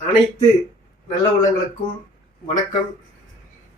அனைத்து நல்ல உள்ளங்களுக்கும் வணக்கம்.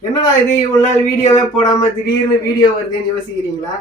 என்னடா இது இவ்வளவு நாள் வீடியோவே போடாம திடீர்னு வீடியோ வருதுன்னு யோசிக்கிறீங்களா?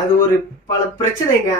அது ஒரு பல பிரச்சனைங்க.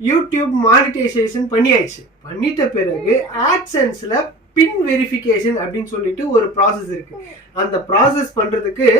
யூடியூப் மானிட்டைசேஷன் பண்ணிட்ட பிறகு ஆட்சென்ஸ்ல பின் வெரிஃபிகேஷன் அப்படின்னு சொல்லிட்டு ஒரு ப்ராசஸ் இருக்கு. அந்த ப்ராசஸ் பண்றதுக்கு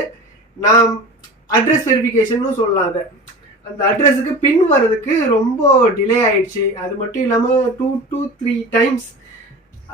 நாம் அட்ரஸ் வெரிஃபிகேஷன் சொல்லலாம். அந்த அட்ரஸுக்கு பின் வர்றதுக்கு ரொம்ப டிலே ஆயிடுச்சு. அது மட்டும் இல்லாமல் 2 to 3 times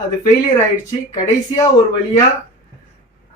அது ஃபெயிலியர் ஆயிடுச்சு. கடைசியாக ஒரு வழியாக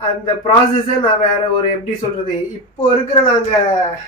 அந்த ப்ராசஸை நான் வேற ஒரு எப்படி சொல்கிறது, இப்போ நாங்கள்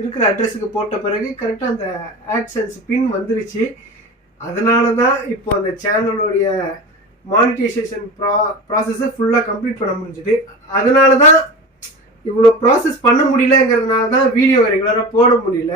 இருக்கிற அட்ரஸுக்கு போட்ட பிறகு கரெக்டாக அந்த ஆட்சென்ஸ் பின் வந்துருச்சு. அதனால தான் இப்போ அந்த சேனலோடைய மானிட்டைசேஷன் ப்ராசஸை ஃபுல்லாக கம்ப்ளீட் பண்ண முடிஞ்சுது. அதனால தான் இவ்வளோ ப்ராசஸ் பண்ண முடியலங்கிறதுனால தான் வீடியோ ரெகுலராக போட முடியல.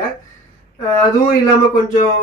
அதுவும் இல்லாமல் கொஞ்சம்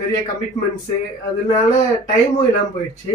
நிறைய கமிட்மெண்ட்ஸு, அதனால டைமும் இல்லாமல் போயிடுச்சு.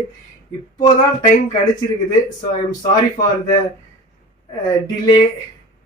இப்போதான் டைம் கிடச்சிருக்குது. So I am sorry for the delay.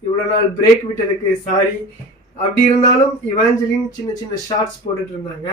இவ்வளோ நாள் பிரேக் விட்டதுக்கு சாரி. அப்படி இருந்தாலும் இவாஞ்சலின் சின்ன சின்ன ஷார்ட்ஸ் போட்டுட்டு இருந்தாங்க.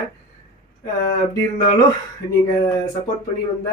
அப்படி இருந்தாலும் நீங்கள் சப்போர்ட் பண்ணி வந்த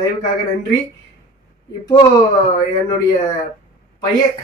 தயவுக்காக நன்றி. இப்போது என்னுடைய பையன்,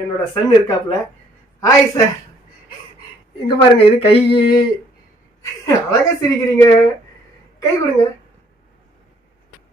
என்னோட சன் இருக்காப்புல. ஹாய் சார், இங்கே பாருங்க, இது கை அழகாக சிரிக்கிறீங்க. கை கொடுங்க,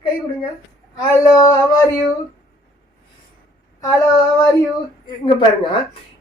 கை கொடுங்க. Hello, how are you? Hello, how are you? இங்கே பாருங்க,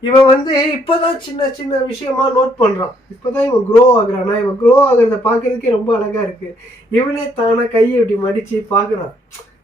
இவன் இப்போதான் சின்ன சின்ன விஷயமா நோட் பண்ணுறான். இப்போதான் இவன் க்ரோ ஆகுறானா. இவன் க்ரோ ஆகுறத பார்க்கறதுக்கே ரொம்ப அழகாக இருக்குது. இவனே தானே கையை இப்படி மடித்து பார்க்குறான்.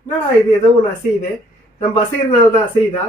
என்னடா இது, ஏதோ ஒன்று அசையுது, நம்ம அசைகிறதுனால தான் அசையுதா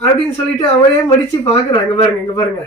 அப்படின்னு சொல்லிட்டு அவனே மடித்து பார்க்குறான். இங்கே பாருங்க, இங்கே பாருங்க,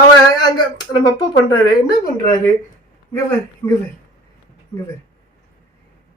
அவன் அங்கே நம்ம அப்பா பண்ணுறாரு. என்ன பண்ணுறாரு? இங்கே பாரு, இங்கே பாரு, இங்கே பாரு.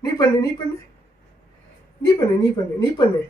நீ பண்ணு, நீ பண்ணு, நீ பண்ணு, நீ பண்ணு, நீ பண்ணு.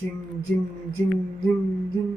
ஜிங் ஜிங் ஜிங் ஜிங் ஜிங்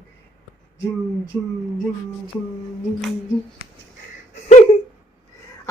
ஜிங் ஜிங் ஜிங் ஜிங் ஜிங் ஜிங்.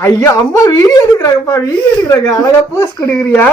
ஐயா, அம்மா வீடியோ எடுக்கிறாங்கப்பா, வீடியோ எடுக்கிறாங்க. அழகா போஸ்ட் கொடுக்குறியா?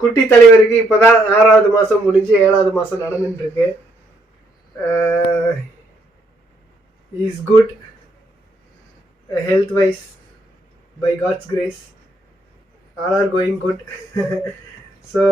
குட்டி தலைவருக்கு இப்போதான் 6வது மாதம் முடிஞ்சு 7வது மாதம் நடந்துட்டு இருக்கு. Is good health wise, by God's grace all are going good. So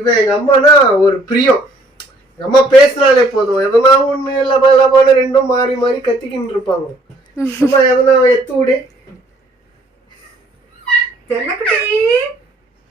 இவன் எங்கள் அம்மானா ஒரு பிரியம். எங்கள் அம்மா பேசினாலே போதும், எதனா ஒன்று லபான ரெண்டும் மாறி மாறி கத்திக்கின்னு இருப்பாங்க. அம்மா எதனா எத்து விடு.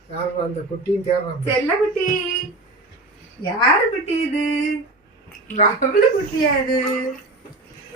யாரும் அந்த குட்டியும் தேடுறாங்க. செல்ல குட்டி யாரு குட்டி? இது ரவல குட்டியா? இது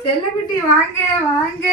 செல்ல குட்டி. வாங்க வாங்க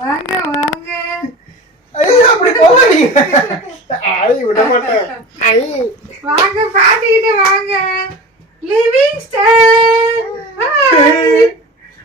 வாங்க வாங்க. ஐயோ, அப்படி போவாதீங்க. ஐ விட மாட்டேன். ஐ வாங்க பாட்டிக்கிட்ட வாங்க. லிவிங்ஸ்டன்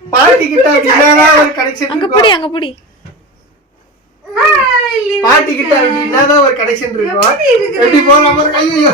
பாட்டிக்கிட்ட அப்படின்னா ஒரு கனெக்ஷன். அங்க போடி, அங்க போடி. பாட்டிக்கிட்ட அப்படின்னா ஒரு கனெக்ஷன் இருக்கும். எப்படி போகலாம் பாருங்க. ஐயோ,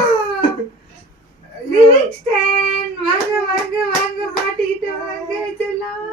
லிவிங்ஸ்டன் வாங்க வாங்க வாங்க பாட்டிக்கிட்ட வாங்க. செல்லம்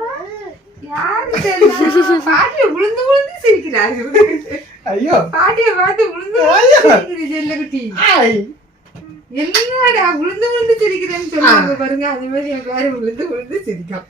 யாரு? செல்லம் பாட்டியை விழுந்து விழுந்து சிரிக்கிறாரு. ஐயோ, பாட்டியை பார்த்து விழுந்து சிரிக்குது செல்ல குட்டி. என்னடா விழுந்து விழுந்து சிரிக்கிறேன்னு சொல்லுவாங்க பாருங்க. அதே மாதிரி என் பேரு விழுந்து விழுந்து சிரிக்கான்.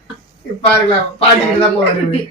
பாருங்களா, பாட்டிக்கிட்ட தான் போவாரு.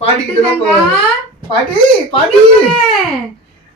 பாட்டிக்கிட்ட தான் போவாரு. பாட்டி பாட்டி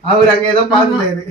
அவர் அங்க ஏதோ பாத்துட்டாரு.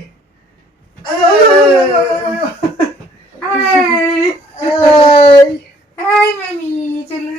ஹாய் மம்மி சொல்லு.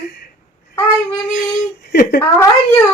Hi mummy, how are you?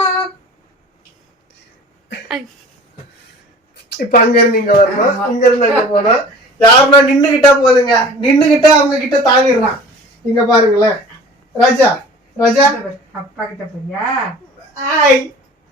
இப்ப அங்க இருந்து இங்க வரணும், இங்க இருந்து அங்க போனா. யாருன்னா நின்னுகிட்டா போதுங்க, நின்னுகிட்டா அவங்க கிட்ட தாங்கிடலாம். இங்க பாருங்களேன். ராஜா, ராஜா அப்பா கிட்ட போறியா? Hi,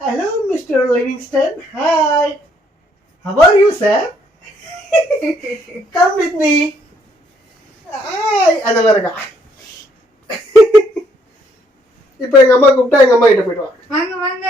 hello Mr. Livingston. Hi, how are you sir? Come with me. Hi, அத வரங்க. இப்போ எங்க அம்மா கூப்பிட்டா எங்க அம்மா கிட்ட போய்டுவா. வாங்க வாங்க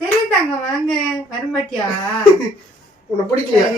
தெரியுதாங்க, வாங்க. வரமாட்டியா? உன்னை பிடிக்கலையா?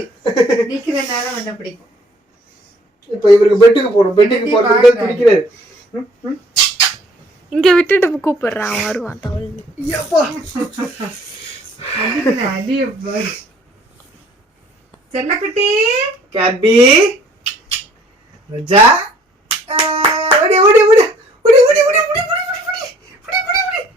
நிக்கிறனால உன்னை பிடிக்கும். இப்போ இவருக்கு பெட்டுக்கு போகணும். பெட்டுக்கு போறதுக்கு பிடிக்கிறாரு. இங்க விட்டுட்டு கூப்பிடுறான், வருவான் தவறு. ஐயப்பா, அடிய பாரு. செல்லக்குட்டி கேபி, ராஜா, ஓடி ஓடி ஓடி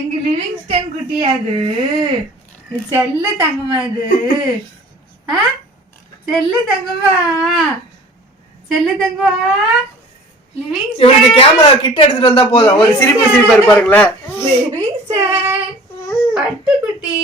எங்க லிவிங்ஸ்டன் குட்டி அது செல்ல தங்கமா அது செல்ல தங்கமா லிவிங்ஸ்டன் இவருக்கு கேமரா கிட்ட எடுத்துட்டு வந்தா போதும், ஒரு சிரிப்பாரு பாருங்களேன். லிவிங்ஸ்டன் பட்டுக்குட்டி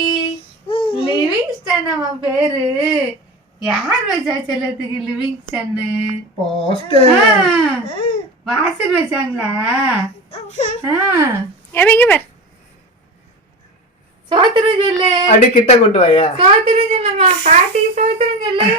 லிவிங்ஸ்டன் அவன் பேரு. யார் வச்சா செல்லத்துக்கு லிவிங்ஸ்டன்? வாசல் வச்சாங்களா? எவங்க பேர் சோத்திரம் சொல்லு. அடி கிட்ட கொண்டு வாயா. சோத்திரம் சொல்லம்மா, பாட்டிக்கு சோத்திரம் சொல்லு.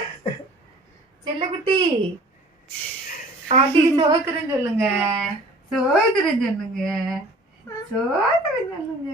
செல்லக்குட்டி பாட்டிக்கு சோத்திரம் சொல்லுங்க. சோத்திரம் சொல்லுங்க. சோத்திரம் சொல்லுங்க.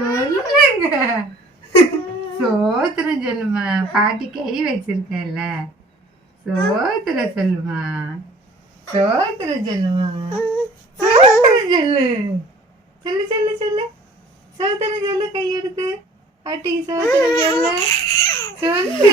சொல்லுங்க. சோத்திரம் சொல்லுமா. பாட்டி கை வச்சிருக்கல. சோத்திரம் சொல்லுமா. சோத்திரம் சொல்லுமா. சோத்திரம் சொல்லு. சொல்லு சொல்லு சொல்லு. சோத்திரம் சொல்லு. கை எடுத்து பாட்டிக்கு சோத்திரம் சொல்லு. சொல்லு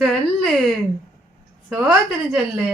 சொல்லு. சோத்திரம் சொல்லு.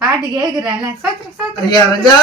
பாட்டி கேக்குறால. சோத்திரம் சோத்திரம். ஐயா ராஜா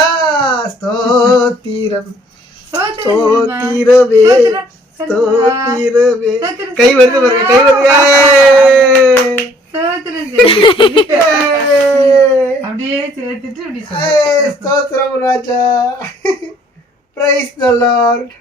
ஸ்தோத்திரம் சோத்திரம் ஸ்தோத்திரவே ஸ்தோத்திரவே. கை வருது பாருங்க, கை வருது. சோத்திரம் சொல்லு. அப்படியே சேர்த்துட்டு அப்படி சொல்லு. ஸ்தோத்திரம் ராஜா. Praise the Lord.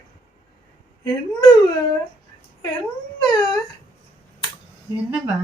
என்னவா என்ன என்னப்பா?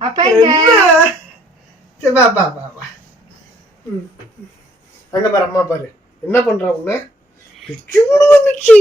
அப்பா எங்க? சரி வா வா வா வா. அங்க பாரு, அம்மா பாரு என்ன பண்றா உன்ன. பிச்சு போடு வந்துச்சு,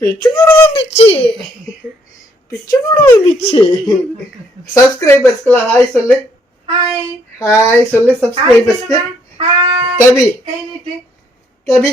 பிச்சு போடு வந்துச்சு, பிச்சு போடு வந்துச்சு. சப்ஸ்கிரைபர்ஸ்க்குலாம் ஹாய் சொல்லு. ஹாய் ஹாய் சொல்லு சப்ஸ்கிரைபர்ஸ்க்கு. ஹாய். டபி கை நீட்டு. டபி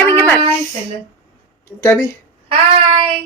எவங்க பேர் ஹாய் சொல்லு. டபி ஹாய்.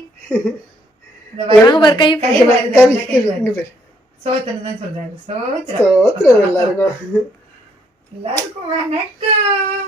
அங்க பாரு கை டபி இங்க பாரு. சோத்திரம் தான் சொல்றாரு. சோத்திரம். ஸ்தோத்திரம் எல்லாருக்கும். எல்லாருக்கும் வணக்கம்.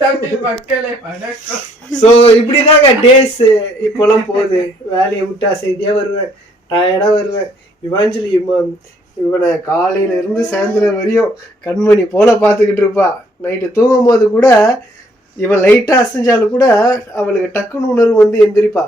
தமிழ் மக்களே வணக்கம். சோ இப்படிதாங்க டேஸ் இப்போலாம் போகுது. வேலையை விட்டா செய்தியா வருவேன், டயர்டா வருவேன். இவாஞ்சலி இவனை காலையில இருந்து சாயந்தரம் வரையும் கண்மணி போல பார்த்துக்கிட்டு இருப்பா. நைட்டு தூங்கும் போது கூட இவன் லைட்டா அசைஞ்சாலும் கூட அவளுக்கு டக்குன்னு உணர்வு வந்து எந்திரிப்பா.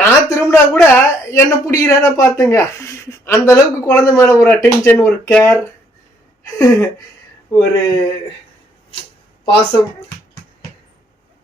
நான் திரும்பினா கூட என்ன பிடிக்கிறான பாத்துங்க. அந்த அளவுக்கு குழந்தை மேல ஒரு அட்டென்ஷன், ஒரு கேர், ஒரு பாசம்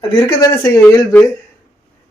அது இருக்கத்தானே செய்யும் இயல்பு.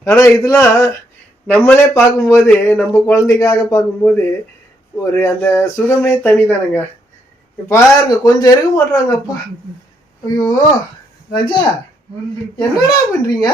ஆனால் இதெல்லாம் நம்மளே பார்க்கும்போது, நம்ம குழந்தைக்காக பார்க்கும்போது ஒரு அந்த சுகமே தனி தானுங்க. பாருங்க கொஞ்சம் இருக்க மாட்டாங்கப்பா. ஐயோ ராஜா என்னடா பண்றீங்க?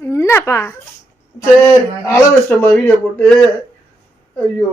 என்னப்பா? சரி அளவச்சிட்டோமா வீடியோ போட்டு. ஐயோ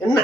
என்ன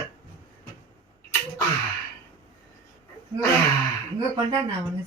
கொண்டா நான் ஒண்ணு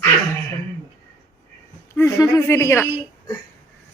சிரிக்கிறான்.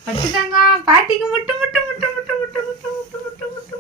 பட்டுதாங்க பாட்டிக்கு முட்டு முட்டு முட்டு முட்டு முட்டு முட்டு முட்டு முட்டு முட்டு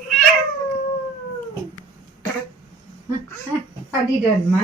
பாட்டிட்டு வருமா?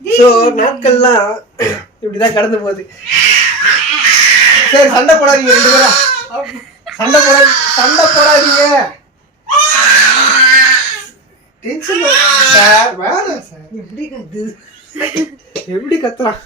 ஸோ நாட்கள்லாம் இப்படிதான் கடந்து போகுது. சரி சண்டை போடாதீங்க ரெண்டு பேரும். சண்டை போடாதீங்க. சார் வேணாம் சார். எப்படி கத்துறான்?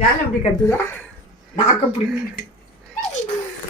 வேலை எப்படி கத்துதா? நாக்க பிடிக்கிட்டு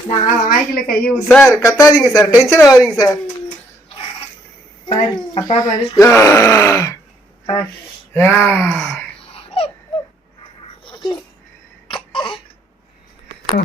நான் வாய்க்கில கையை விட்டு. சார் கத்தாதீங்க சார், டென்ஷன் ஆகாதீங்க சார். பாரு அப்பா பாரு.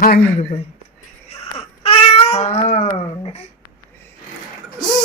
வாங்குது பாரு.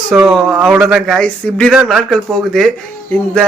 ஸோ அவ்வளோதான் காய்ஸ், இப்படி தான் நாட்கள் போகுது. இந்த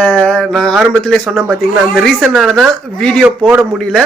நான் ஆரம்பத்திலே சொன்னேன் பார்த்தீங்கன்னா, அந்த ரீசன்னால தான் வீடியோ போட முடியல.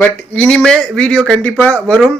பட் இனிமே வீடியோ கண்டிப்பாக வரும்.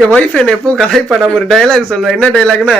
என் ஒய்ஃப் என்னை எப்பவும் கலாய்ப்பா. நான் ஒரு டைலாக் சொல்லுவேன். என்ன டைலாக்னா,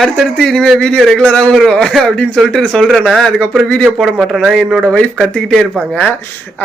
அடுத்தடுத்து இனிமேல் வீடியோ ரெகுலராக வரும் அப்படின்னு சொல்லிட்டு சொல்கிறேன்னா, அதுக்கப்புறம் வீடியோ போட மாட்டேன்னா என்னோடய ஒய்ஃப் கத்திக்கிட்டே இருப்பாங்க.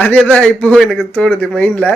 அதே தான் இப்போவும் எனக்கு தோணுது மைண்டில்.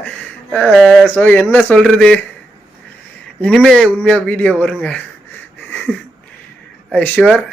ஸோ என்ன சொல்கிறது, இனிமே உண்மையாக வீடியோ வருங்க. I sure.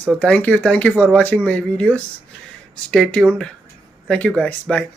So thank you for வாட்சிங் my videos. Stay tuned. Thank you guys. Bye.